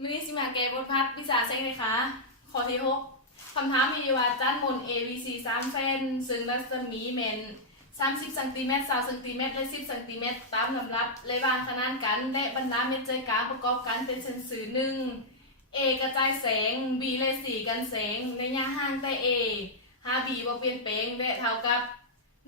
มินิสิมาแกบทพัดวิชาเซ็งเลยค่ะข้อที่6คำถามมีว่าจานมน ABC 3เส้นซึ่งรัศมีแม่น30 ซน 20 ซน และ10 ซน ตามลำดับเลยวางขนานกันและบรรดาเม็ดใจกลางประกอบกันเป็นเส้นสื่อหนึ่ง A กระจายแสง B และ C กันแสงระยะห่างแต่ A หา B บ่เปลี่ยนแปลงและเท่ากับ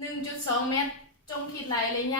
1.2 เมตรจงคิดระย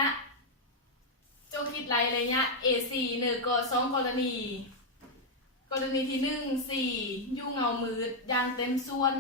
ะ AC เนื้อก็2กรณีที่4ยู่เงามืดอย่างเต็มส่วน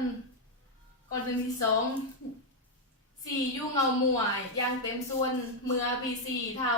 กรณีที่4ยู่เงามัวอย่างเต็มส่วนเมื่อ BC เท่า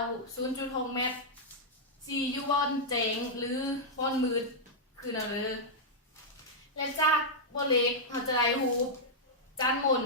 0.6 เมตร C ยู่บอนเจ๋งหรือบ่อนมืดคือนาเลยและจากบนเล็กเราจะได้รูปจานหมุน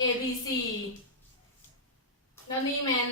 ABC แล้วนี่แมน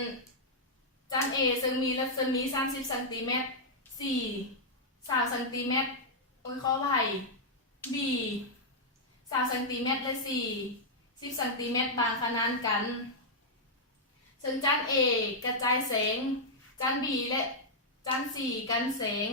จาน A ซึ่งมีรัศมี30 ซน C 3 ซน โอ้ยข้อไผ่ B 3 ซน และ C 10 ซน บางขนานกันซึ่งจาน A กระจายแสงจาน B และจาน C กันแสง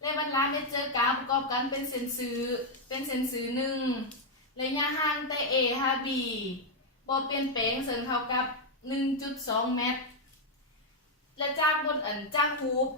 และบรรดาเม็ดเจอกราฟประกอบกันเป็นเส้นสื่อหนึ่งระยะห่างแต่ A หา B บ่เปลี่ยนแปลงซึ่งเท่ากับ 1.2 เมตรและจากบนจากฮูป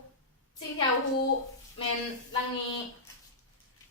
สิ่งแถวฮูปแมนลังนี้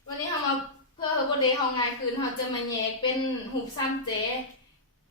วันนี้เรามาเพื่อบนเดย์เขาง่ายขึ้นเราจะมาแยกเป็นฮูปซ้ำเจ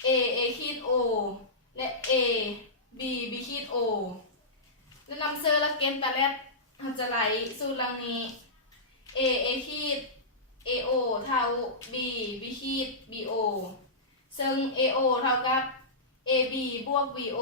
A ขีด O และ A B ขีด O และนำเซอร์และเกณฑ์ตาเล็ดเราจะไหลสู่ลังนี้ A ขีด AO เท่า B ขีด BO ซึ่ง AO เท่ากับ AB บวก BO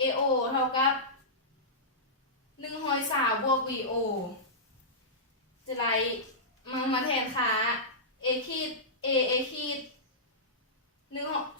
AO เท่ากับ130บวก VO จะไหลมาแทนค่า A ขีด A ขีด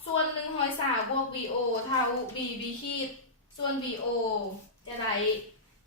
ส่วน130บวก VO เท่า B ขีดส่วน VO จะไหล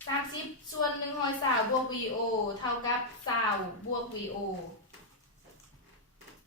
30ส่วน130บวก VO เท่ากับ20บวก VO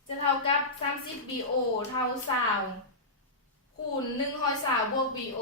จะเท่ากับ30 BO เท่า20คูณ130บวก BO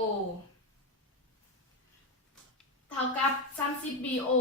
เท่ากับ30 BO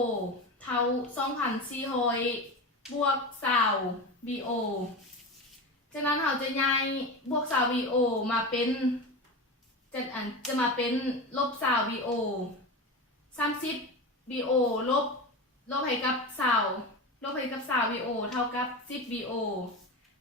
เท่า2,400บวก20 BO จากนั้นเราจะย้ายบวก20 BO มาเป็นจะมาเป็นลบ20 BO 30 BO ลบให้กับ20 BO เท่ากับ10 BO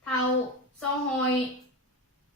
เท่า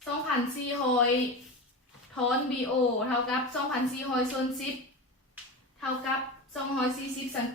2,400ทอน BO เท่ากับ2,400ส่วน10เท่ากับ240 ซน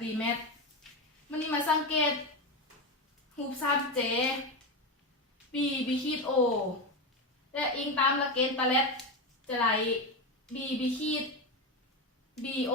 มันนี่มาสังเกตรูปซ้ำเจ B ขีด O และอิงตามหลักเกณฑ์ตาเล็ดจะไหล B ขีด BO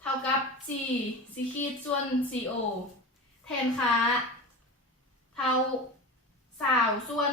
เท่ากับ C ขีดส่วน CO แทนค่าเท่า20ส่วน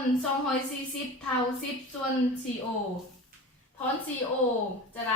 240เท่า10ส่วน CO ทอน CO จะไหล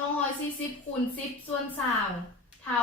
240คูณ10ส่วน20เท่า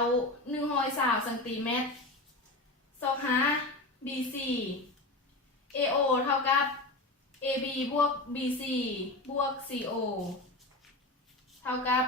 120 ซนหา BC AO เท่ากับ AB บวก BC บวก CO เท่ากับ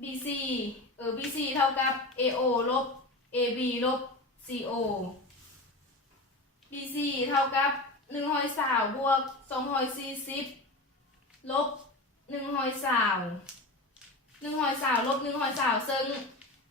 BCเท่ากับ AO ลบ AB ลบ CO BC เท่ากับ120บวก240ลบ120ลบ120ซึ่ง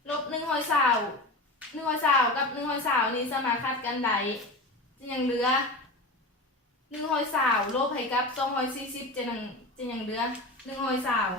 ลบ120กับ120นี้สามารถคัดกันได้จะยังเหลือ120ลบให้กับ240จะยังเหลือ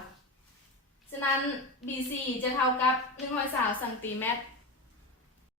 120ฉะนั้น BC จะเท่ากับ120 ซน